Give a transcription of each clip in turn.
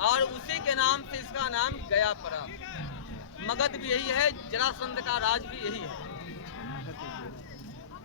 और उसी के नाम से इसका नाम गया पड़ा। मगध भी यही है, जरासंध का राज भी यही है।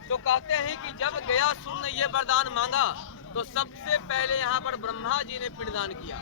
तो कहते हैं कि जब गयासुर ने ये वरदान मांगा तो सबसे पहले यहाँ पर ब्रह्मा जी ने पिंडदान किया।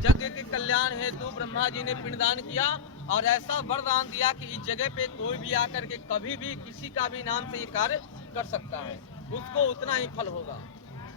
यज्ञ के कल्याण हेतु ब्रह्मा जी ने पिंडदान किया और ऐसा वरदान दिया कि इस जगह पे कोई भी आकर के कभी भी किसी का भी नाम से ये कार्य कर सकता है, उसको उतना ही फल होगा।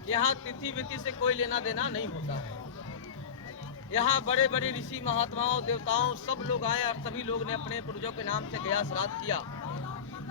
यहाँ तिथि विधि से कोई लेना देना नहीं होता है। यहाँ बड़े बड़े ऋषि महात्माओं देवताओं सब लोग आए और सभी लोग ने अपने पूर्वजों के नाम से गया श्राद्ध किया।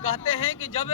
कहते हैं कि जब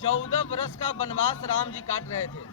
14 वर्ष का वनवास राम जी काट रहे थे,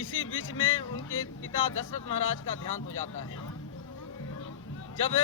इसी बीच में उनके पिता दशरथ महाराज का देहांत हो जाता है। जब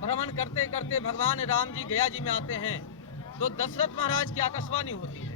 भ्रमण करते करते भगवान राम जी गया जी में आते हैं तो दशरथ महाराज की आकाशवाणी होती है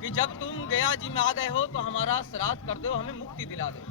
कि जब तुम गया जी में आ गए हो तो हमारा श्राद्ध कर दो, हमें मुक्ति दिला दो।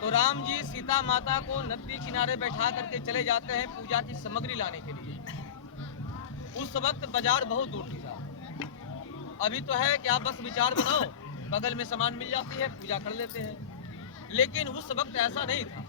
तो राम जी सीता माता को नदी किनारे बैठा करके चले जाते हैं पूजा की सामग्री लाने के लिए। उस वक्त बाजार बहुत दूर था। अभी तो है कि आप बस विचार बनाओ, बगल में सामान मिल जाती है, पूजा कर लेते हैं। लेकिन उस वक्त ऐसा नहीं था।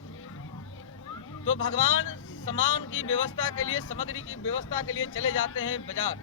तो भगवान सामान की व्यवस्था के लिए, सामग्री की व्यवस्था के लिए चले जाते हैं बाजार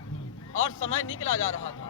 और समय निकला जा रहा था।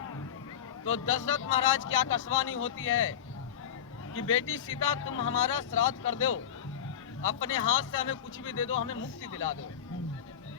तो दशरथ महाराज की आकाशवाणी होती है कि बेटी सीता तुम हमारा श्राद्ध कर दो, अपने हाथ से हमें कुछ भी दे दो, हमें मुक्ति दिला दो,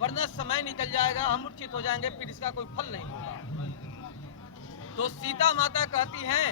वरना समय निकल जाएगा, हम मूर्छित हो जाएंगे, फिर इसका कोई फल नहीं होगा। तो सीता माता कहती हैं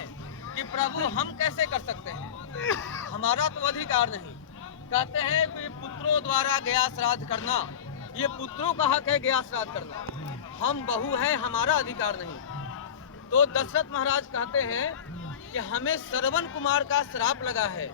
कि प्रभु हम कैसे कर सकते हैं, हमारा तो अधिकार नहीं। कहते हैं कि पुत्रों द्वारा गया श्राद्ध करना, ये पुत्रों का हक है गया श्राद्ध करना, हम बहू हैं, हमारा अधिकार नहीं। तो दशरथ महाराज कहते हैं कि हमें श्रवण कुमार का श्राप लगा है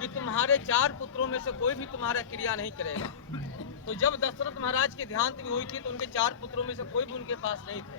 कि तुम्हारे 4 पुत्रों में से कोई भी तुम्हारा क्रिया नहीं करेगा। तो जब दशरथ महाराज की देहांत भी हुई थी तो उनके 4 पुत्रों में से कोई भी उनके पास नहीं थे।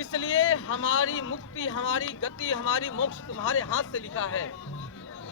इसलिए हमारी मुक्ति, हमारी गति, हमारी मोक्ष तुम्हारे हाथ से लिखा है।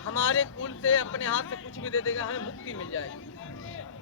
हमारे कुल से अपने हाथ से कुछ भी दे देगा, हमें मुक्ति मिल जाएगी।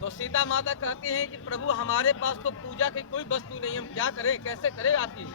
तो सीता माता कहती हैं कि प्रभु हमारे पास तो पूजा की कोई वस्तु नहीं, हम क्या करें, कैसे करें आपकी।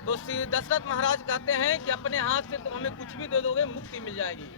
तो दशरथ महाराज कहते हैं कि अपने हाथ से तुम हमें कुछ भी दे दोगे, मुक्ति मिल जाएगी।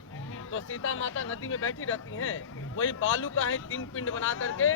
तो सीता माता नदी में बैठी रहती हैं, वही बालू का है 3 पिंड बना करके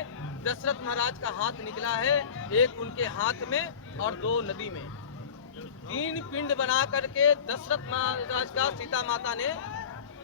दशरथ महाराज का हाथ निकला है, एक उनके हाथ में और 2 नदी में। 3 पिंड बना करके दशरथ महाराज का सीता माता ने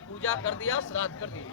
पूजा कर दिया, श्राद्ध कर दिया,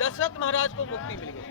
दशरथ महाराज को मुक्ति मिल गई।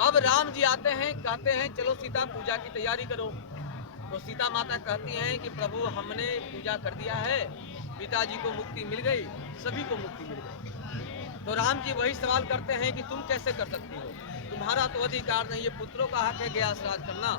अब राम जी आते हैं, कहते हैं चलो सीता पूजा की तैयारी करो। तो सीता माता कहती हैं कि प्रभु हमने पूजा कर दिया है, पिताजी को मुक्ति मिल गई, सभी को मुक्ति मिल गई। तो राम जी वही सवाल करते हैं कि तुम कैसे कर सकती हो, तुम्हारा तो अधिकार नहीं, ये पुत्रों का हक है गया श्राद्ध करना।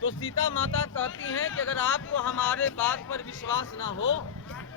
तो सीता माता कहती हैं कि अगर आपको हमारे बात पर विश्वास ना हो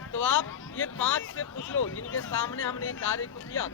तो आप ये 5 से पूछ लो जिनके सामने हमने कार्य को किया।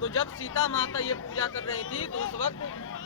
तो जब सीता माता ये पूजा कर रही थी तो उस वक्त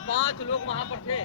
5 लोग वहां पर थे।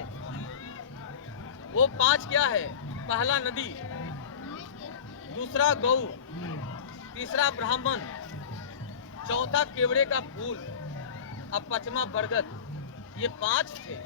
वो 5 क्या है, पहला नदी, दूसरा गौ, तीसरा ब्राह्मण, चौथा केवड़े का फूल और 5वां बरगद, ये 5 थे।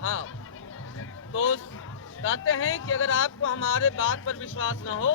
हाँ, तो कहते हैं कि अगर आपको हमारे बात पर विश्वास न हो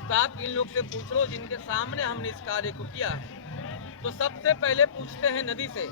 तो आप इन लोग से पूछ लो जिनके सामने हमने इस कार्य को किया है। तो सबसे पहले पूछते हैं नदी से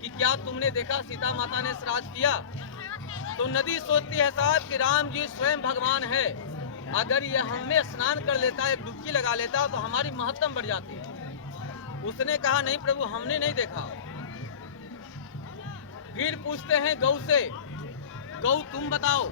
कि क्या तुमने देखा सीता माता ने श्राद्ध किया। तो नदी सोचती है साहब कि राम जी स्वयं भगवान है, अगर ये हमें स्नान कर लेता, एक डुबकी लगा लेता तो हमारी महत्तम बढ़ जाती है। उसने कहा नहीं प्रभु हमने नहीं देखा। फिर पूछते हैं गौ से, गौ तुम बताओ।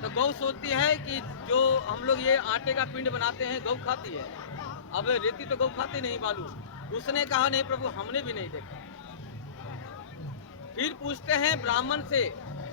तो गौ सोचती है कि जो हम लोग ये आटे का पिंड बनाते हैं गौ खाती है, अब रेती तो गौ खाती नहीं, बालू। उसने कहा नहीं प्रभु हमने भी नहीं देखा। फिर पूछते हैं ब्राह्मण से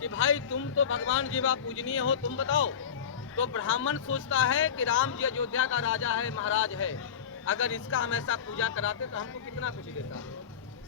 कि भाई तुम तो भगवान जीवा पूजनीय हो, तुम बताओ। तो ब्राह्मण सोचता है कि राम जी अयोध्या का राजा है, महाराज है, अगर इसका हम ऐसा पूजा कराते तो हमको कितना कुछ देता।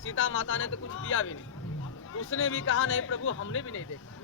सीता माता ने तो कुछ दिया भी नहीं। उसने भी कहा नहीं प्रभु हमने भी नहीं देखा।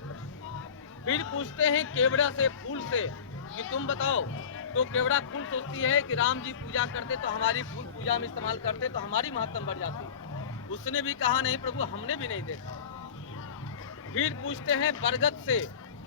फिर पूछते हैं केवड़ा से, फूल से कि तुम बताओ। तो केवड़ा फूल सोचती है कि राम जी पूजा करते तो हमारी फूल पूजा में इस्तेमाल करते तो हमारी महत्तम बढ़ जाती। उसने भी कहा नहीं प्रभु हमने भी नहीं देखा। फिर पूछते हैं बरगद से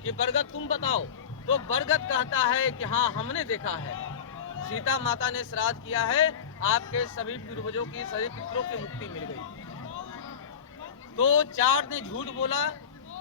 कि बरगद तुम बताओ। तो बरगद कहता है कि हाँ हमने देखा है, सीता माता ने श्राद्ध किया है, आपके सभी पूर्वजों की सभी पितरों की मुक्ति मिल गई। तो 4 ने झूठ बोला,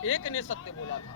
1 ने सत्य बोला था।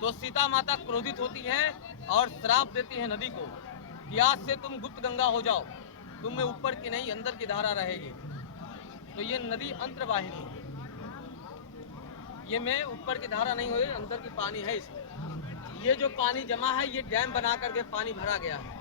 तो सीता माता क्रोधित होती है और श्राप देती है नदी को कि आज से तुम गुप्त गंगा हो जाओ, तुम में ऊपर की नहीं अंदर की धारा रहेगी। तो ये नदी अंतर्वाहिनी है, ये में ऊपर की धारा नहीं हुई, अंदर की पानी है इसमें। ये जो पानी जमा है ये डैम बना करके पानी भरा गया है।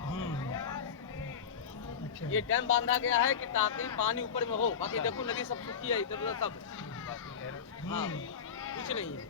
ये डैम बांधा गया है कि ताकि पानी ऊपर में हो। बाकी देखो नदी सब सूखी है, इधर उधर सब हाँ कुछ नहीं है।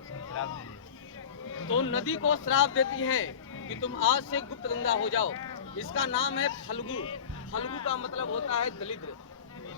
तो नदी को श्राप देती है कि तुम आज से गुप्त गंगा हो जाओ। इसका नाम है फल्गु। फल्गु का मतलब होता है दलिद्र।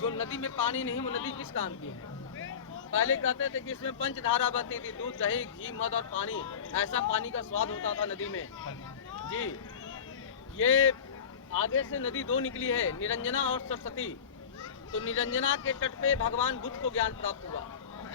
जो नदी में पानी नहीं, वो नदी किस काम की है? पहले कहते थे कि इसमें पंचधारा बहती थी, दूध दही घी मध और पानी, ऐसा पानी का स्वाद होता था नदी में जी। ये आगे से नदी 2 निकली है, निरंजना और सरस्वती। तो निरंजना के तट पे भगवान बुद्ध को ज्ञान प्राप्त हुआ,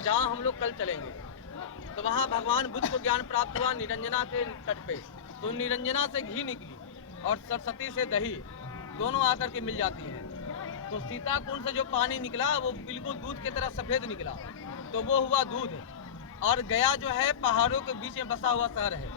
जहाँ हम लोग कल चलेंगे। तो वहाँ भगवान बुद्ध को ज्ञान प्राप्त हुआ निरंजना के तट पे। तो निरंजना से घी निकली और सरस्वती से दही, दोनों आकर के मिल जाती हैं। तो सीता कुंड से जो पानी निकला वो बिल्कुल दूध की तरह सफेद निकला, तो वो हुआ दूध। और गया जो है पहाड़ों के बीच में बसा हुआ शहर है,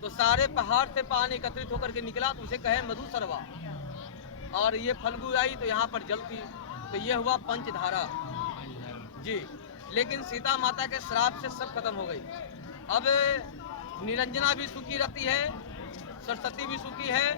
तो सारे पहाड़ से पानी एकत्रित होकर के निकला, तो उसे कहे मधुसरवा। और ये फल्गु आई तो यहाँ पर जल थी, तो ये हुआ पंचधारा जी। लेकिन सीता माता के श्राप से सब खत्म हो गई। अब निरंजना भी सूखी रहती है, सरस्वती भी सूखी है,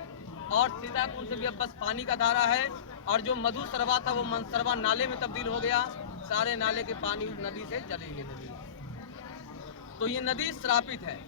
और सीता कुंड से भी अब बस पानी का धारा है। और जो मधुसरवा था वो मनसरवा नाले में तब्दील हो गया, सारे नाले के पानी नदी से चले गए नदी। तो ये नदी श्रापित है।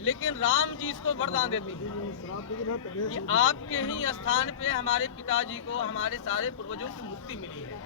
लेकिन राम जी इसको वरदान देती है कि आपके ही स्थान पे हमारे पिताजी को, हमारे सारे पूर्वजों की मुक्ति मिली है,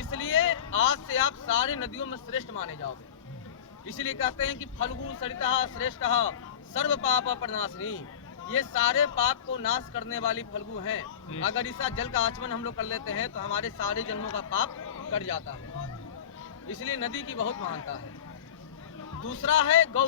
इसलिए आज से आप सारी नदियों में श्रेष्ठ माने जाओगे। इसलिए कहते हैं कि फल्गु सरिता श्रेष्ठ सर्व पाप प्रनाशिनी। ये सारे पाप को नाश करने वाली फल्गु हैं। अगर इसका जल का आचमन हम लोग कर लेते हैं तो हमारे सारे जन्मों का पाप कट जाता है। इसलिए नदी की बहुत महानता है। दूसरा है गौ।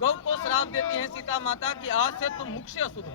गौ को श्राप देती है सीता माता कि आज से तुम मुख से अशुद्ध हो,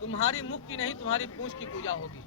तुम्हारी मुख की नहीं तुम्हारी पूंछ की पूजा होगी।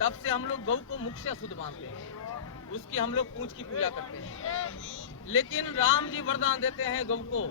तब से हम लोग गौ को मुख से अशुद्ध मानते हैं, उसकी हम लोग पूंछ की पूजा करते हैं। लेकिन राम जी वरदान देते हैं गौ को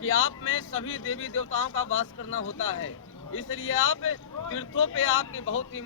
कि आप में सभी देवी देवताओं का वास करना होता है, इसलिए आप तीर्थों पे आपके बहुत ही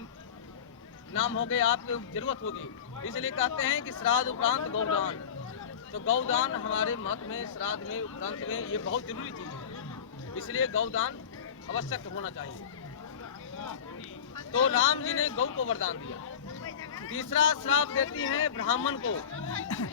नाम हो गए, आपको जरूरत होगी। इसलिए कहते हैं कि श्राद्ध उपरांत गौदान। तो गौदान हमारे मत में, श्राद्ध में, उपरांत में ये बहुत जरूरी चीज़ है, इसलिए गौदान आवश्यक होना चाहिए। तो राम जी ने गौ को वरदान दिया। तीसरा श्राप देती है ब्राह्मण को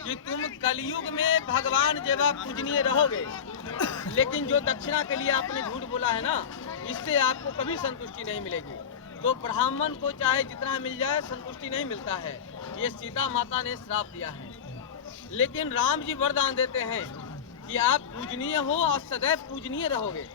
कि तुम कलयुग में भगवान जब आप पूजनीय रहोगे, लेकिन जो दक्षिणा के लिए आपने झूठ बोला है ना, इससे आपको कभी संतुष्टि नहीं मिलेगी। तो ब्राह्मण को चाहे जितना मिल जाए संतुष्टि नहीं मिलता है, ये सीता माता ने श्राप दिया है। लेकिन राम जी वरदान देते हैं कि आप पूजनीय हो और सदैव पूजनीय रहोगे,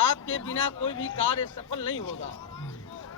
आपके बिना कोई भी कार्य सफल नहीं होगा।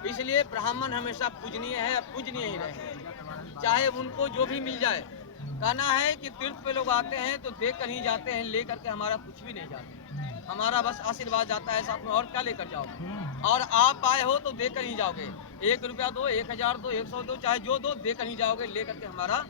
इसलिए ब्राह्मण हमेशा पूजनीय है, पूजनीय ही रहे, चाहे उनको जो भी मिल जाए। कहना है कि तीर्थ पे लोग आते हैं तो देख कर ही जाते हैं, लेकर के हमारा कुछ भी नहीं जाते, हमारा बस आशीर्वाद जाता है साथ में, और क्या लेकर जाओगे। और आप आए हो तो देकर ही जाओगे, 1 रुपया दो, 1000 दो, 100 दो, चाहे जो दो, देकर ही जाओगे, लेकर के हमारा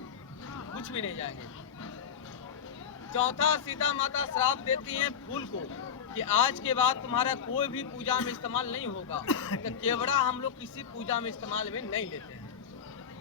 कुछ भी नहीं जाएंगे। चौथा सीता माता श्राप देती हैं फूल को कि आज के बाद तुम्हारा कोई भी पूजा में इस्तेमाल नहीं होगा। तो केवड़ा हम लोग किसी पूजा में इस्तेमाल में नहीं लेते हैं।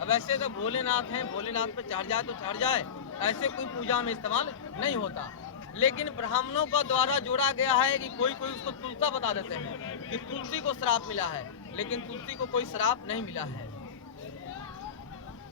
अब ऐसे तो भोलेनाथ हैं, भोलेनाथ पे चढ़ जाए तो चढ़ जाए, ऐसे कोई पूजा में इस्तेमाल नहीं होता। लेकिन ब्राह्मणों का द्वारा जोड़ा गया है कि कोई कोई उसको तुलसा बता देते हैं कि तुलसी को श्राप मिला है, लेकिन तुलसी को कोई श्राप नहीं मिला है।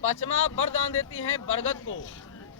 पांचवा वरदान देती हैं बरगद को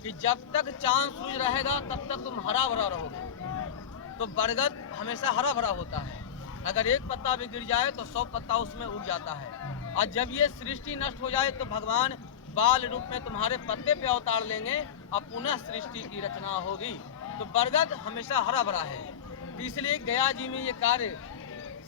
कि जब तक चांद सूरज रहेगा तब तक तुम हरा भरा रहोगे। तो बरगद हमेशा हरा भरा होता है, अगर एक पत्ता भी गिर जाए तो 100 पत्ता उसमें उग जाता है। और जब ये सृष्टि नष्ट हो जाए तो भगवान बाल रूप में तुम्हारे पत्ते पे अवतार लेंगे और पुनः सृष्टि की रचना होगी। तो बरगद हमेशा हरा भरा है। इसलिए गया जी में ये कार्य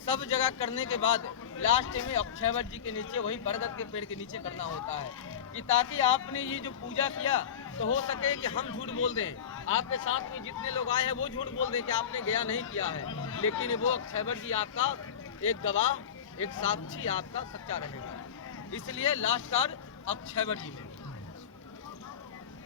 सब जगह करने के बाद लास्ट में अक्षयवट जी के नीचे, वही बरगद के पेड़ के नीचे करना होता है, कि ताकि आपने ये जो पूजा किया तो हो सके कि हम झूठ बोल दें आपके साथ में जितने लोग आए हैं वो झूठ बोल दें कि आपने गया नहीं किया है, लेकिन वो अक्षयवट जी आपका एक गवाह, एक साक्षी आपका सच्चा रहेगा। इसलिए लास्ट कार्ड अक्षयवट जी में।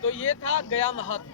तो ये था गया महत्व,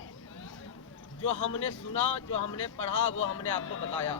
जो हमने सुना, जो हमने पढ़ा, वो हमने आपको बताया।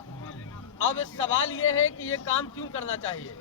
अब सवाल ये है कि ये काम क्यों करना चाहिए,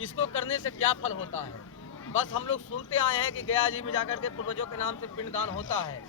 इसको करने से क्या फल होता है। बस हम लोग सुनते आए हैं कि गया जी में जाकर के पूर्वजों के नाम से पिंडदान होता है,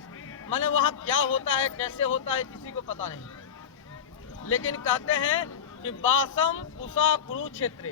माने वहाँ क्या होता है, कैसे होता है, किसी को पता नहीं। लेकिन कहते हैं कि बासम उषा कुरुक्षेत्रे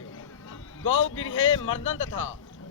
गौ गृहे मर्दन तथा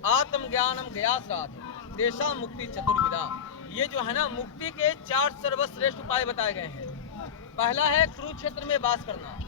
आत्मज्ञानम गया श्राद्ध देशा मुक्ति चतुर्विधा। ये जो है ना, मुक्ति के 4 सर्वश्रेष्ठ उपाय बताए गए हैं। पहला है कुरुक्षेत्र में वास करना।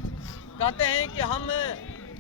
कहते हैं कि हम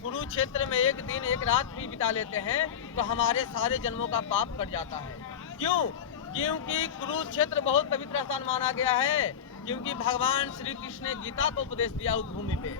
कुरुक्षेत्र में एक दिन एक रात भी बिता लेते हैं तो हमारे सारे जन्मों का पाप कट जाता है। क्यों? क्योंकि कुरुक्षेत्र बहुत पवित्र स्थान माना गया है, क्योंकि भगवान श्री कृष्ण ने गीता को उपदेश दिया उस भूमि पे।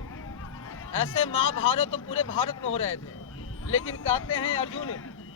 ऐसे महाभारत तो पूरे भारत में हो रहे थे, लेकिन कहते हैं अर्जुन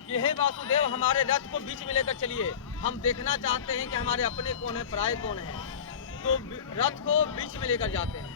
कि हे वासुदेव, हमारे रथ को बीच में लेकर चलिए, हम देखना चाहते हैं कि हमारे अपने कौन है, पराये कौन है। तो रथ को बीच में लेकर जाते हैं,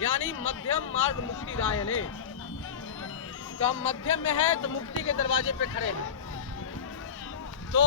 यानी मध्यम मार्ग मुक्ति रायने। तो हम मध्यम में है तो मुक्ति के दरवाजे पे खड़े हैं। तो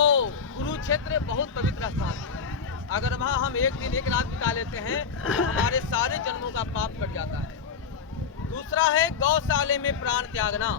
कुरुक्षेत्र बहुत पवित्र स्थान है, अगर वहाँ हम एक दिन एक रात बिता लेते हैं तो हमारे सारे जन्मों का पाप कट जाता है। दूसरा है गौशाले में प्राण त्यागना।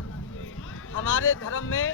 हमारे धर्म में,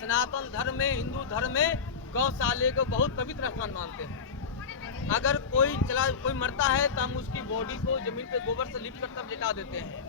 सनातन धर्म में, हिंदू धर्म में गौशाले को बहुत पवित्र स्थान मानते हैं। अगर कोई मरता है तो हम उसकी बॉडी को जमीन पे गोबर से लिप कर तब लिटा देते हैं।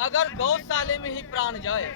अगर गौशाले में ही प्राण जाए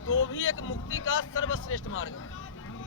तो भी एक मुक्ति का सर्वश्रेष्ठ मार्ग है,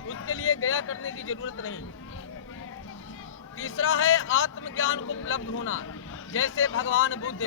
उसके लिए गया करने की जरूरत नहीं। तीसरा है आत्मज्ञान को उपलब्ध होना। जैसे भगवान बुद्ध,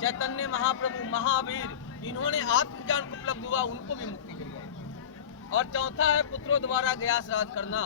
चैतन्य महाप्रभु, महावीर, इन्होंने आत्मज्ञान को उपलब्ध हुआ, उनको भी मुक्ति मिल गई। और चौथा है पुत्रों द्वारा गया श्राद्ध करना।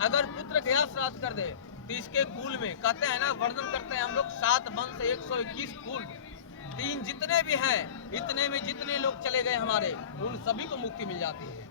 अगर पुत्र गया श्राद्ध कर दे तो इसके कुल में, कहते हैं ना, वर्णन करते हैं हम लोग, 7 वंश 121 कुल, 3 जितने भी हैं, इतने में जितने लोग चले गए हमारे, उन सभी को मुक्ति मिल जाती है।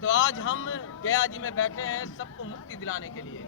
तो आज हम गया जी में बैठे हैं सबको मुक्ति दिलाने के लिए,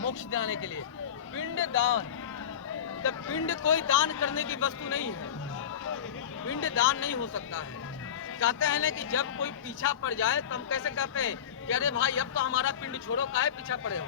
मोक्ष दिलाने के लिए। पिंड दान, तो पिंड कोई दान करने की वस्तु नहीं है, पिंड दान नहीं हो सकता है। कहते हैं ना कि जब कोई पीछा पड़ जाए तो हम कैसे कहते हैं कि अरे भाई अब तो हमारा पिंड छोड़ो, काहे पीछा पड़े हो।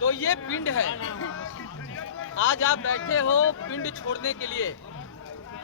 तो ये पिंड है, आज आप बैठे हो पिंड छोड़ने के लिए।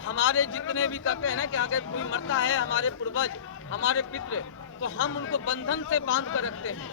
हमारे जितने भी कहते हैं ना कि अगर कोई मरता है, हमारे पूर्वज, हमारे पितृ, तो हम उनको बंधन से बांध कर रखते हैं,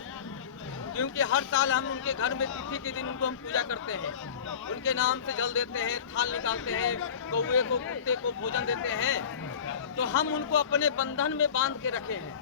क्योंकि हर साल हम उनके घर में तिथि के दिन उनको हम पूजा करते हैं, उनके नाम से जल देते हैं, थाल निकालते हैं, कौवे को, कुत्ते को भोजन देते हैं। तो हम उनको अपने बंधन में बांध के रखे हैं,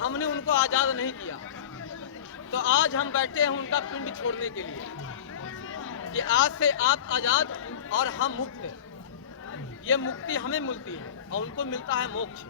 हमने उनको आज़ाद नहीं किया। तो आज हम बैठे हैं उनका पिंड छोड़ने के लिए कि आज से आप आज़ाद और हम मुक्त। ये मुक्ति हमें मिलती है और उनको मिलता है मोक्ष।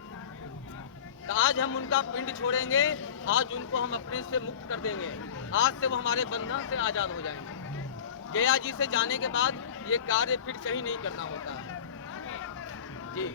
तो आज हम उनका पिंड छोड़ेंगे, आज उनको हम अपने से मुक्त कर देंगे, आज से वो हमारे बंधन से आज़ाद हो जाएंगे। गया जी से जाने के बाद ये कार्य फिर कहीं नहीं करना होता है जी।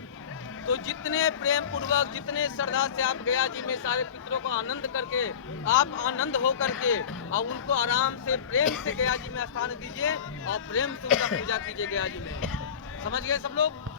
तो जितने प्रेम पूर्वक, जितने श्रद्धा से आप गया जी में सारे पितरों को आनंद करके, आप आनंद हो करके और उनको आराम से प्रेम से गया जी में स्थान दीजिए और प्रेम से उनका पूजा कीजिए गया जी में। समझ गए सब लोग?